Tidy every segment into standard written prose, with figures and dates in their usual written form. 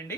అండి,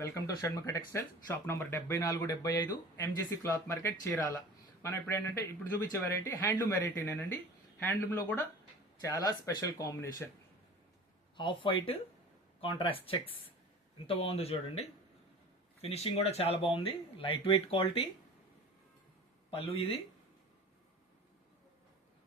welcome to Shanmukha textiles. Shop number 74-75 MGC cloth market Chirala. మనం ఇప్పుడు చూపించే వెరైటీ హ్యాండ్లూమ్ వెరైటీనేనండి. హ్యాండ్లూమ్లో కూడా చాలా special combination, half white contrast checks. ఎంత బాగుందో చూడండి. ఫినిషింగ్ కూడా చాలా బాగుంది, లైట్ వెయిట్ క్వాలిటీ. పళ్ళు ఇది,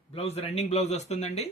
బ్లౌజ్ రన్నింగ్ బ్లౌజ్ వస్తుందండి.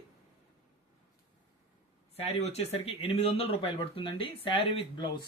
శారీ వచ్చేసరికి 800 రూపాయలు పడుతుందండి, శారీ విత్ బ్లౌజ్.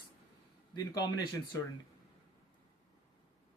దీని కాంబినేషన్స్ చూడండి.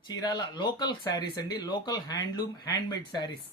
చీరాల లోకల్ శారీస్ అండి, local handloom hand made saris.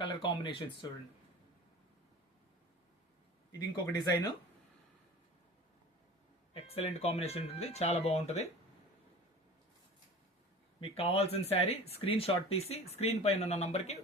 Colour combinations చూడండి. ఇది ఇంకొక డిజైన్, ఎక్సలెంట్ కాంబినేషన్ ఉంటుంది, చాలా బాగుంటుంది. మీకు కావాల్సిన శారీ స్క్రీన్ షాట్ తీసి స్క్రీన్ పైన ఉన్న నంబర్కి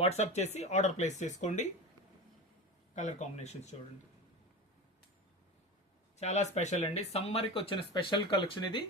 వాట్సాప్ చేసి ఆర్డర్ ప్లేస్ చేసుకోండి. కలర్ కాంబినేషన్స్ చూడండి, చాలా స్పెషల్ అండి. సమ్మర్కి వచ్చిన స్పెషల్ కలెక్షన్ ఇది.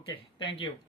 Okay, thank you.